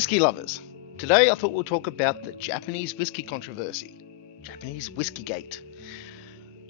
whiskey lovers. Today I thought we'll talk about the Japanese whiskey controversy, Japanese Whiskygate.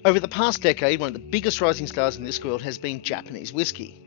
Over the past decade, one of the biggest rising stars in this world has been Japanese whiskey.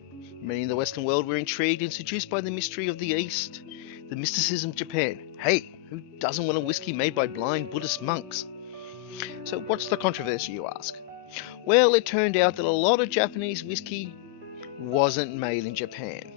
Many in the Western world were intrigued and seduced by the mystery of the East, the mysticism of Japan. Hey, who doesn't want a whiskey made by blind Buddhist monks? So what's the controversy, you ask? Well, it turned out that a lot of Japanese whiskey wasn't made in Japan.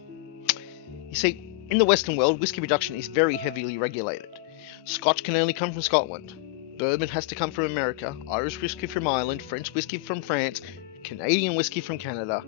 You see, in the Western world, whiskey production is very heavily regulated. Scotch can only come from Scotland. Bourbon has to come from America, Irish whiskey from Ireland, French whiskey from France, Canadian whiskey from Canada,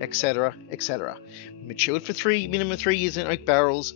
etc., etc. Matured for minimum 3 years in oak barrels,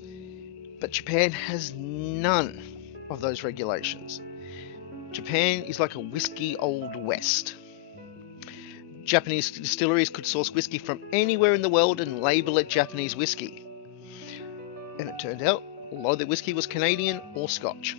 but Japan has none of those regulations. Japan is like a whiskey old west. Japanese distilleries could source whiskey from anywhere in the world and label it Japanese whiskey. And it turned out a lot of the whiskey was Canadian or Scotch.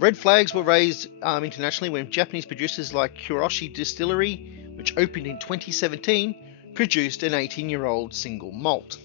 Red flags were raised internationally when Japanese producers like Kuroshi Distillery, which opened in 2017, produced an 18-year-old single malt.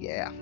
Yeah.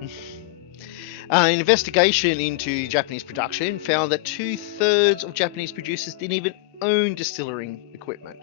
An investigation into Japanese production found that 2/3 of Japanese producers didn't even own distilling equipment.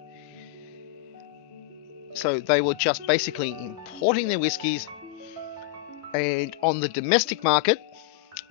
So they were just basically importing their whiskies, and on the domestic market,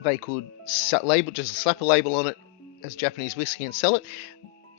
they could just slap a label on it as Japanese whiskey and sell it.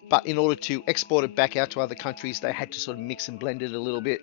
But in order to export it back out to other countries, they had to sort of mix and blend it a little bit,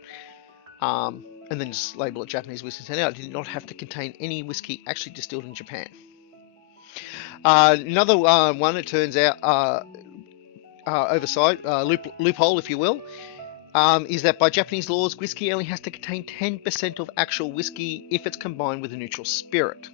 and then just label it Japanese whiskey and send it out. It did not have to contain any whiskey actually distilled in Japan. Another one, it turns out, oversight, loophole, if you will, is that by Japanese laws, whiskey only has to contain 10% of actual whiskey if it's combined with a neutral spirit.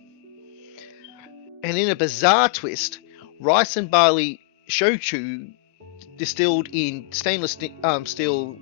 And in a bizarre twist, rice and barley shochu distilled in stainless steel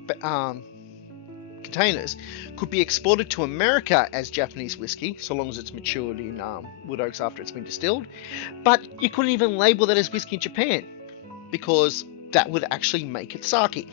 containers could be exported to America as Japanese whiskey, so long as it's matured in wood oaks after it's been distilled. But you couldn't even label that as whiskey in Japan, because that would actually make it sake.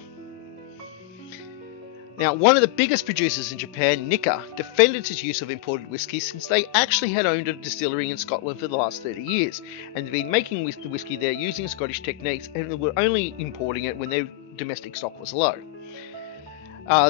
Now, one of the biggest producers in Japan, Nikka, defended its use of imported whiskey since they actually had owned a distillery in Scotland for the last 30 years, and they've been making the whiskey there using Scottish techniques, and were only importing it when their domestic stock was low.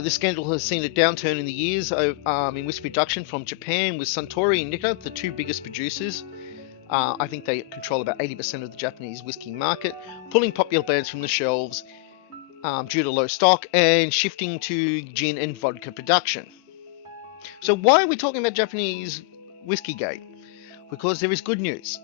This scandal has seen a downturn in the years in whiskey production from Japan, with Suntory and Nikka, the two biggest producers. I think they control about 80% of the Japanese whiskey market, pulling popular brands from the shelves due to low stock, and shifting to gin and vodka production. So why are we talking about Japanese Whiskygate? Because there is good news.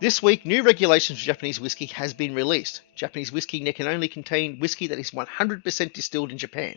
This week, new regulations for Japanese whiskey has been released. Japanese whiskey can only contain whiskey that is 100% distilled in Japan,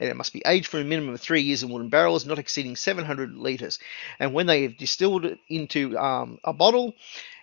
and it must be aged for a minimum of 3 years in wooden barrels, not exceeding 700 litres. And when they have distilled it into a bottle,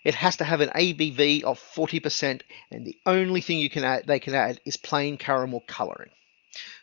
it has to have an ABV of 40%, and the only thing they can add is plain caramel colouring.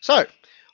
So,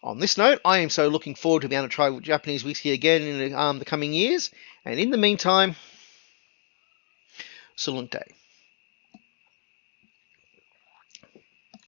on this note, I am so looking forward to being able to try Japanese whiskey again in the coming years. And in the meantime, salute.